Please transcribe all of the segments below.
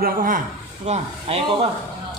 budak kok ha. Bukan. Ayo kok Pak.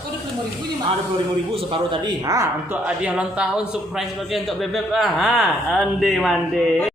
Udah 25.000 nya, Mas. Ada 25.000 separuh tadi. Untuk hadiah ulang tahun surprise lagi untuk bebek ande mande.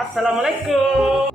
Assalamualaikum.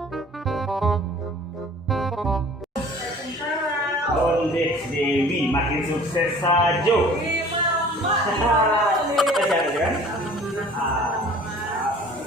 Onde Dewi makin sukses saja. Sehat kan?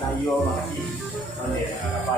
Ayo makasih. Onde apa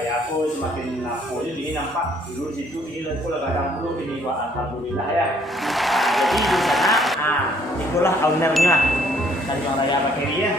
ya aku semakin aku jadi nampak dulu situ ini pula kadang dulu ini alhamdulillah ya. Jadi di sana itulah ownernya Tanjung Raya Bakeri ya.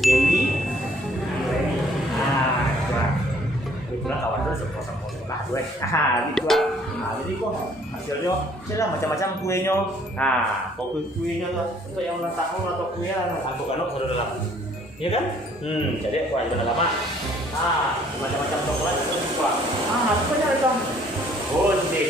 Dewi. Itulah kawan tuh sepuluh lah gue. Gitu lah. Jadi kok hasilnya sila macam-macam kuenya. Kuenya tuh untuk yang ulang tahun atau kue aku kan sudah dalam. Iya kan? Jadi aku aja lama. Macam-macam coklat itu juga. Semuanya itu. Oh, sih.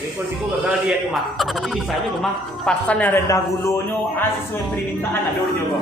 Risiko gagal diet rumah. Tapi bisanya rumah pasan yang rendah gulanya sesuai permintaan ada di juga.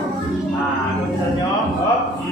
Misalnya, hop,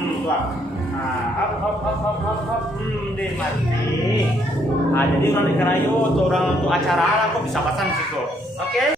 deh mati. Jadi orang di Kerayu atau orang untuk acara lah kok bisa pasang di situ. Oke?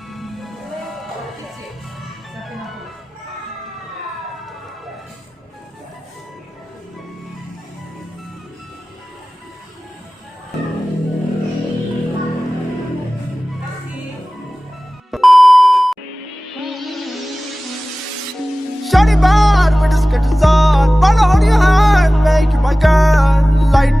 Shawty bad with the sketches on. Follow on your hand, make you my girl. Light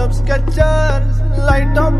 up sketchers. Light up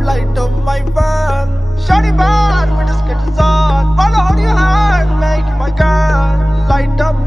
my fan. Shawty bad with the sketches on. Follow on your hand, make you my girl. Light up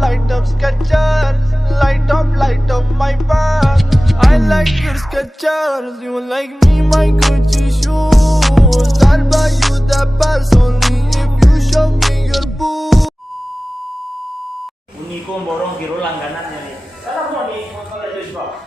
sketchers. Light up my fan. I like your sketchers. You like me, my Gucci shoes. I'll buy you the purse only if you show me your boobs. Uniko borong kiro langganannya nih. Salah mau nih motor aja juga.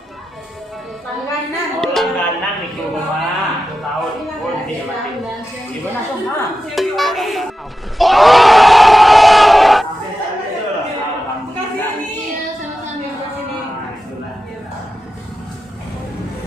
Langganan. Oh langganan nih ke rumah. Aku tahu. Oh ini mati. Gimana tuh Kasih ini. Sama-sama yang sini.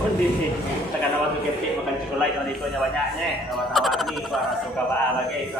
Oh di sini. Tekan waktu ketik makan coklat kalau itu banyaknya. Tawa-tawa nih para suka bahagia itu.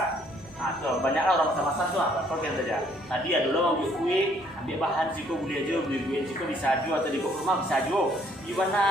Tuh banyaklah orang masak-masak tuh apa kan saja. Tadi ya dulu mau buat kue, ambil bahan siko boleh aja, beli kue siko bisa aja atau di rumah bisa aja. Gimana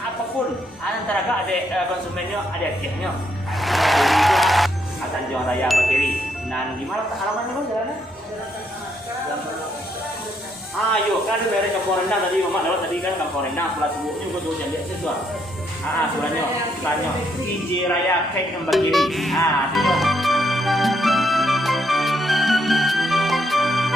apapun antara kak ada konsumennya ada akhirnya Tanjung Raya Bakeri. Nah, di mana alamannya bang jalannya? Ayo, kan di daerah Kampung Rendang tadi mama lewat tadi kan Kampung Rendang sebelah subuhnya gua tuh jangan lihat situ. Sebenarnya tanya IJ Raya Cake and Bakeri. Situ.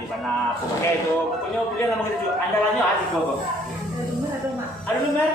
Gimana aku pakai itu pokoknya beliau nama kita juga andalannya adik kok ada lumer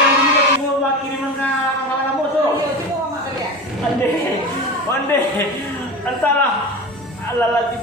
yang dulu cuma kiriman ke kamu tuh mande entahlah ala lagi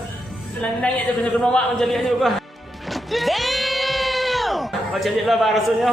nanya aja bisa mama menjadi aja gua macam dia lah rasanya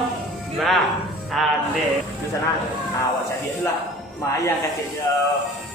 nah ade di sana awak jadi lah Maya kasih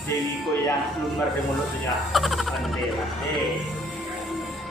Dewi ko yang lumer di mulutnya. Ande.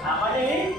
Apa nih?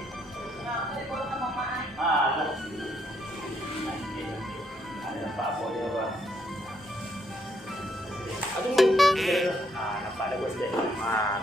Ada Pak Boy ya, aduh. Nampak ada bos deh.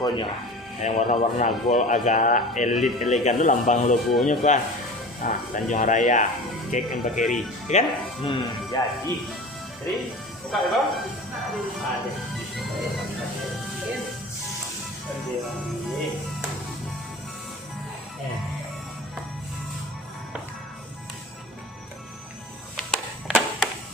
Konyol. Yang warna-warna gold agak elit elegan tuh lambang logonya, Pak. Tanjung Raya Cake and Bakeri. Ya kan? Jadi. Jadi buka ya, Bang? Ada.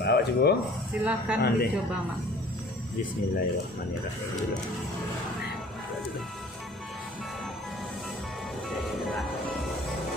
Bawa coba. Silahkan dicoba, Mak. Bismillahirrahmanirrahim.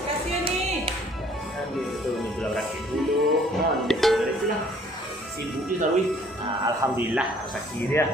Kasih nih. Ambil betul nih gula rakit dulu. Dari sini sibuk di Tarwi. Alhamdulillah sakit ya.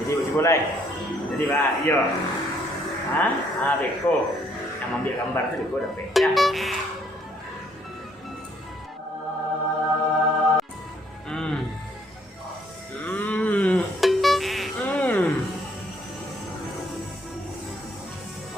Jadi boleh. Jadi Pak, yo. Beko. Yang ambil gambar itu Beko dapat ya.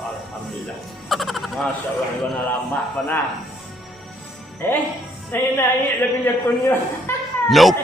Alhamdulillah. Masya Allah, gimana lama panah. Naik lebih jakunnya. Nope.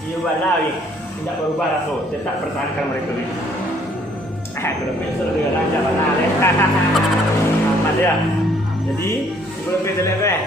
Iya balawi. Tidak berubah rasa, tetap pertahankan mereka ini. Kalau besok dengan lancar panah. Aman ya. Jadi sebelum kita lihat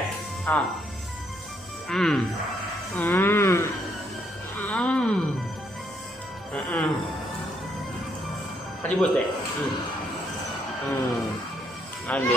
Kasih bos deh. Ande.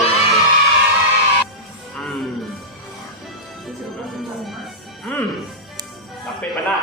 Sampai pada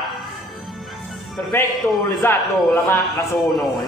perfecto, lezat lama nasono.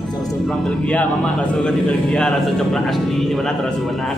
Rasa orang Belgia, mama rasa di Belgia, rasa coklat asli, mana terasa benar.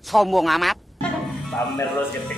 Sombong amat. Pamer terus gitu.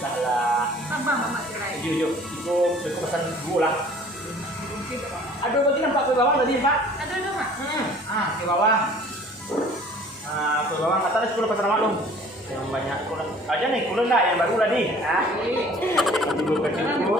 Salah. Tambah, Mama cerai. Yuk, itu pesan dulu lah. Aduh, berarti nampak ke bawah tadi, Pak? Aduh, Mak. Ke bawah. Ke bawah atas 10 pasar mak dong. Yang banyak kulen. Aja nih, kulen enggak yang baru tadi. Dua kecil dua.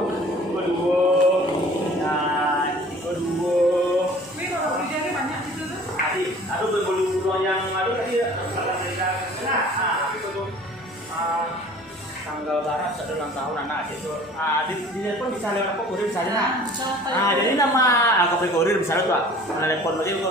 Wih, kalau beli jari banyak situ tuh. Aduh, berbulu yang aduh tadi kata mereka. Tanggal barat ada ulang tahun anak itu. Di telepon bisa lewat apa kurir bisa aja. Jadi nama aku kurir bisa lewat Pak. Telepon berarti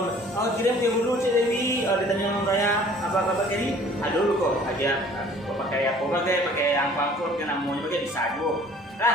kirim ke dulu Cik Dewi di Tanjung Raya apa Bakeri. Dulu kok aja pakai apa pakai yang pangkut ke namanya pakai bisa aja.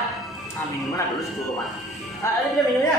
Minuman dulu situ Pak. Ada dia minumnya.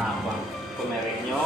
Apa? Mereknya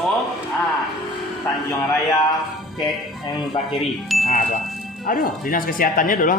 Tanjung Raya Cake and Bakeri. Pak. Aduh, dinas kesehatannya dulu.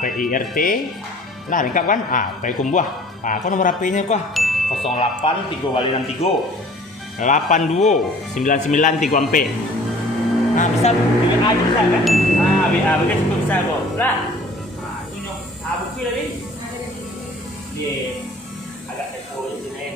PIRT. Nah, lengkap kan? PI Kumbuah. Kok nomor HP-nya kok? 08 3 walian 3 8299 ampere. Besar dengan air besar kan? Bekas cukup besar kok. Lah. Tunjuk. Buku lagi. Dia agak tekor je sini.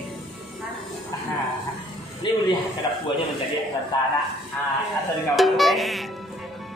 Ni boleh kadang puanya menjadi tanah. Asal dengan apa eh?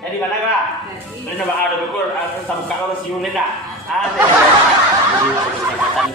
Jadi mana kah? Mana coba ada bekur kita buka kalau siun ni tak? Jadi kesempatan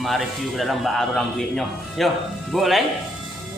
mereview ke dalam baru rambutnya. Yo, go lain.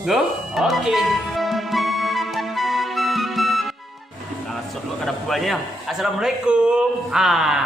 Go. Okey. Langsung ke dalam puanya. Assalamualaikum.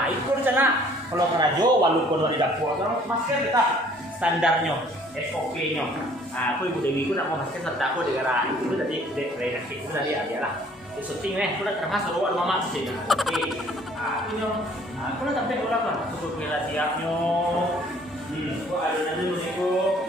Ikut sana. Kalau kerajo walaupun di dapur kalau masker tetap standarnya, SOP-nya. Aku ibu Dewi aku nak mau masker serta aku dengan itu tadi dek itu tadi lah. Di syuting aku dah termasuk ruang mama sih. Okey. Punya. Aku nak sampai ulang lah. Aku kira siapnya. Aku ada nanti meniko.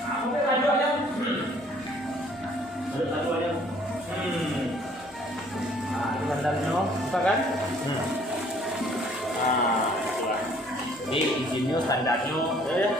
Aku nak laju aja. Ada laju aja. Itu standarnya, buka kan? Jadi izinnya standarnya,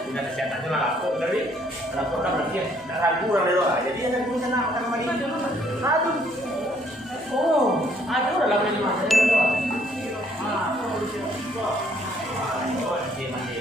dengan kesehatannya lah lapor dari lapor lah berarti ya, tak ragu orang dari luar. Jadi ada di sana makan lagi. Aduh, ada orang lama di mana? Mandi,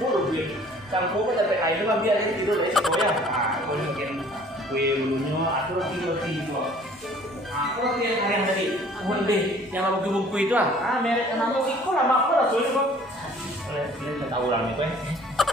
buruk dia. Cangkok pun sampai air tu biar dia tidur dari sekolah. Kau ni mungkin kue bulunya, aku lagi tidur. Aku lagi yang tadi, deh, yang buku itu merek nama ikut lah, mak aku lah soalnya kok. Kita tahu orang ni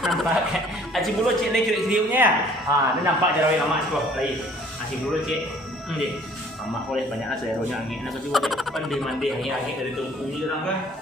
nampak aci bulu cik ni kira-kiranya ni nampak jarawin lama sih kok lain aci bulu cik ni mak boleh banyaklah saya ronya angin nak cuba cik mandi angin dari tungku ni orang kan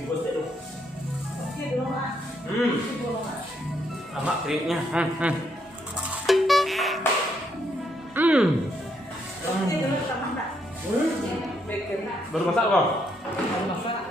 di bos tu okey dulu mak lama kriuknya baru masak kok baru masak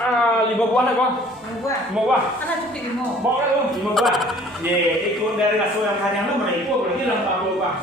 5 buah nak kau? 5 buah. Anak cukup 5. Bawa lah 5 buah. Ye, ikut dari nasi yang kanyang tu mana ikut lagi dalam 40 buah.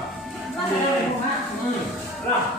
Lah.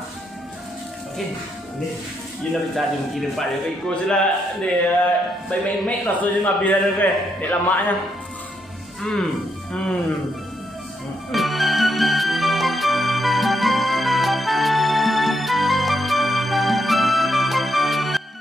Okey. Ni, you nak bicara jom kirim pak dia ikut jelah dia baik-baik lah so dia habis dah ke. Dek lamanya.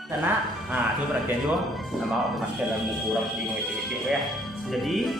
Sana, itu perhatian juga sama masker dalam kurang sedikit ya. Jadi,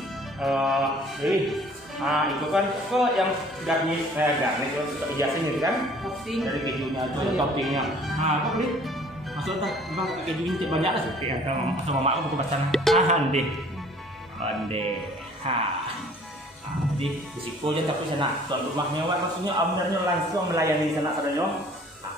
itu kan ke yang garnish itu hiasannya kan? Topping dari kejunya itu toppingnya. Apa beli? Masuk tak? Bang keju ini banyak lah sih. Sama mak aku pasang. Ande. Jadi risiko je tapi sana tuan rumahnya maksudnya ownernya langsung melayani sana saudanya.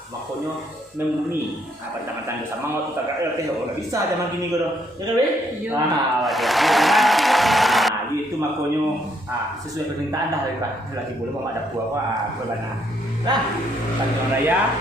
Makanya membumi petang-petang sama ngau kita gak orang bisa zaman gini gitu ya kan weh itu makanya sesuai permintaan dah lagi boleh mau ada buah berbana lah Tanjung Raya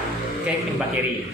cake bakeri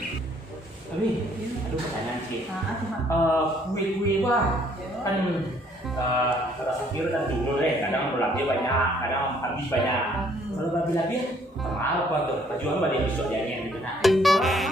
aduh pertanyaan sih kue kan rasa kira kan dulu kadang lebih banyak kadang habis banyak kalau lebih sama apa tuh perjuangan pada besok jadinya gitu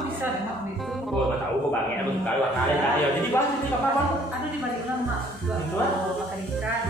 bisa deh mak itu. Gua tahu gua bangnya aku suka warnanya kan. Ya jadi bang ini apa bang? Ada di balik mak. Jual makan ikan.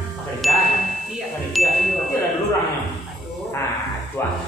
Iya. Oke ada dulu orangnya. Jual.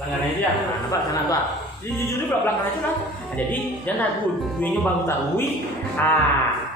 Langganannya dia. Nampak sana tuh. Jadi jujur ini belakang aja lah. Jadi jangan ragu, kuenya baru tahu.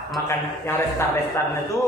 Makan yang restan itu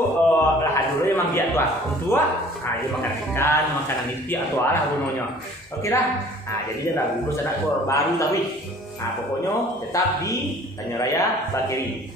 lah dulu emang dia tuh. Untuk dia makan ikan, makanan niti atau ala gunanya. Oke lah. Jadi dia ragu terus ada baru tapi. Pokoknya tetap di Tanjung Raya Bakeri.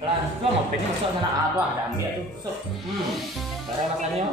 Lah, itu ngopi masuk sana apa? Ada ambil tuh. Masuk. Cara makannya.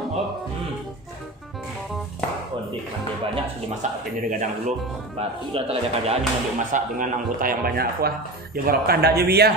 Dik, mandi banyak sudah masak ini gadang dulu. Batu dah kerja-kerjaan yang untuk masak dengan anggota yang banyak aku ya barokah ndak je biar.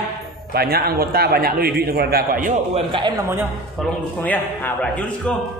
Banyak anggota, banyak lu duit keluarga aku. Yo UMKM namanya. Tolong dukung ya. Belajar siko.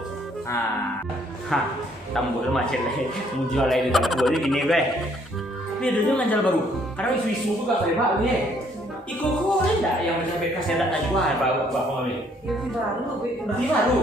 Tambur macet lah. Mau jual lain dengan gua ni gini gue. Tapi ada juga nganjal baru. Karena isu-isu tu gak terima ni. Iko kau enggak yang macam bekas yang tak jual bapak kami. Ya si baru, Roti baru.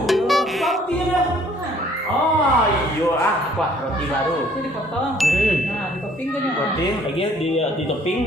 Roti dah. Oh, iyo roti baru. Itu dipotong. Nah, ditopping kan ya. Topping lagi di topping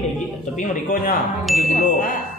topping merikonya pakai gula.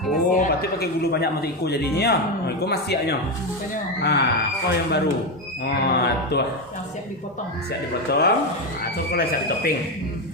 Oh, berarti pakai gula banyak untuk iko jadinya. Iko masihnya. Bukannya. Ah, kau yang baru. Oh, tuh. Yang siap dipotong. Siap dipotong. Atau kalau siap di topping.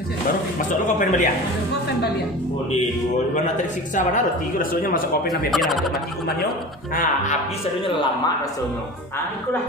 Siap. Baru masuk lu kopi balik ya. Gua pen balik. Boleh, boleh. Mana tersiksa mana roti itu rasanya masuk kopi sampai dia untuk mati kumannya. Nah, habis rasanya lama rasanya. Ah, itulah.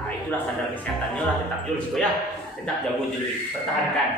Nah, itulah sadar kesehatannya lah, tetap jual sih ya. Tetap jago dulu, pertahankan.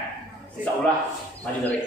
Insyaallah maju dari.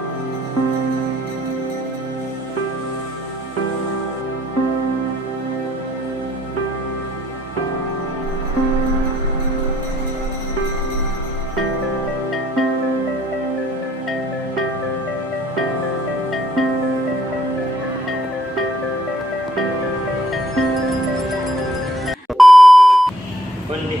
Boleh.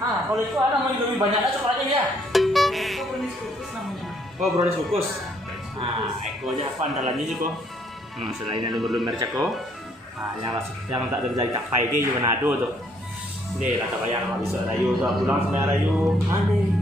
Ah, kalau itu ada mau lebih banyak aja coklatnya dia. Itu brownies kukus namanya. Oh, brownies kukus. Nah, itu aja apa andalannya sih kok. Selain ada berlumer cako. Nah, yang tak terjadi tak pagi juga nado tuh. Deh, kata bayang kalau bisa rayu tuh pulang sama rayu. Aneh.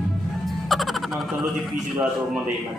Nonton lu TV juga tuh mati.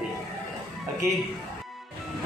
Oke.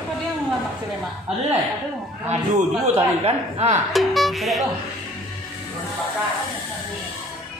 Apa dia yang ngelamak si Lemak? Ada lah. Ada. Aduh, dulu tadi kan. Ah, lihat tuh.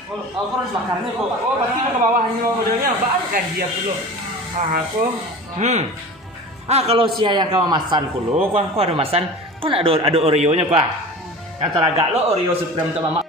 Oh, kurang bakarnya kok. Oh, berarti ke bawahnya modelnya banyak kan dia perlu. Ah, aku. Ah, kalau sia yang kau masan kulo, kau ada masan, kau ada Oreo-nya kau. Yang teragak lo Oreo Supreme untuk mama.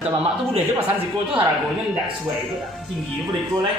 Untuk mama tuh udah aja masan sih kau tuh harganya tidak sesuai itu tinggi itu deh kau lah.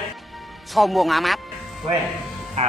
Sombong amat. Weh,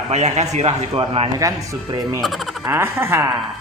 bayangkan sirah sih warnanya kan Supreme. Ah,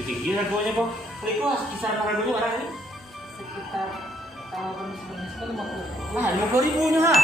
tinggi harganya kok. Beli kok kisaran harganya berapa sih? Sekitar brownies kan 50. Ah, 50.000 nya ha.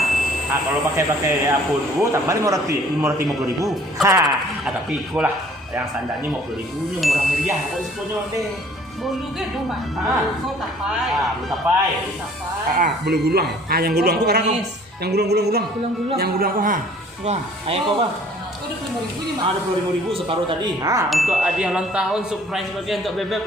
Ah, kalau pakai apun tambah 550.000. Ha, tapi iko lah yang standarnya 50.000 nya murah meriah kok semuanya deh. Bolu ke dong, Mak. Ah. Kau tapai. Ah, belum tapai. Tapai. Bulu guluang. Ah, yang guluang tuh barang kok. Yang guluang. Guluang. Yang guluang kok ha. Wah, ayo kok, Bang. Udah 50.000 nih, Mak. Ah, 25.000 separuh tadi. Nah, untuk hadiah ulang tahun surprise bagi untuk bebek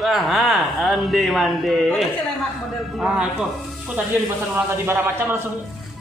ande mande. Kau si Lemak model guluang. Ah, kok tadi yang dipesan orang tadi barang macam langsung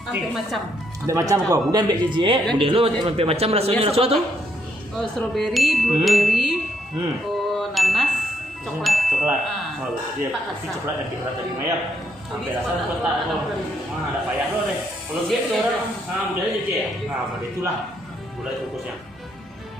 Hampir macam. Hampir macam kok. Udah ambil cici. Udah lu hampir macam rasanya rasa tuh. Oh, strawberry, blueberry, oh nanas, coklat. Coklat. Ah. Oh, dia Empat kasih rasa. coklat dan kita tadi mayap. Hampir Ini rasa coklat kotak ada tuh. Ah, ada payah lo deh. Kalau dia tuh orang, budaya cici ya. Nah, pada itulah gulai fokusnya.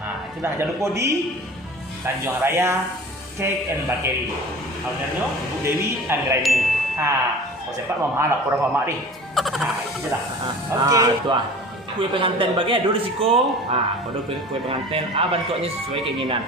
Nah, itulah jalur kodi Tanjung Raya Cake and Bakery. Ownernya Ibu Dewi Anggraini. Kalau sempat mau anak kurang mama nih. Itu dah. Oke. Itu kue pengantin bagi dulu risiko. Pada kue pengantin, bentuknya sesuai keinginan.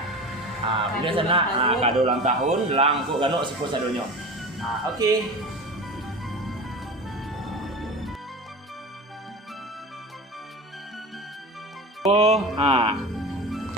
Kemudian sana kado ulang tahun, langkuk ganok sepuluh sadonya. Oke. Oh,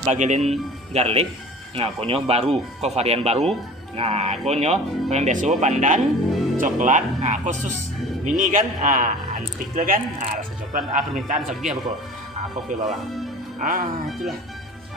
bagelin garlic. Nah, konyo baru, kok varian baru. Nah, konyo yang biasa pandan, coklat. Nah, khusus mini kan. Antik lah kan. Rasa coklat. Permintaan segini apa kok? Kok ke bawah. Itulah.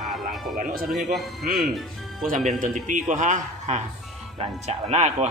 Langkuk ganok sadunya kok. Kok sambil nonton TV kok Lancak mana kok.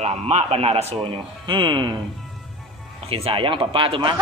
Lama benar rasanya. Makin sayang papa tuh mah.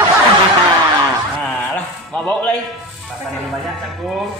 Lah, mau bawa lagi. Pasan yang banyak cakup.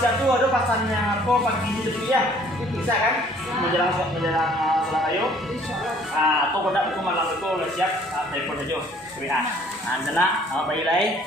Satu ada pasannya apa pagi ini dulu ya. Bisa kan? Menjelang sholat ayo. Aku kodak aku malam itu udah siap. Telepon aja. WA. Sana bayi lagi.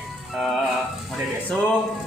Model besok.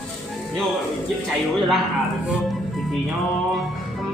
Yuk, chip cair aja lah. Itu TV-nya.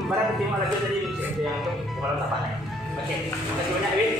Barang ketima lagi tadi yang itu kalau tak pakai. Oke, terima kasih banyak Win.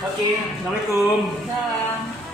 Oke, assalamualaikum. Dah.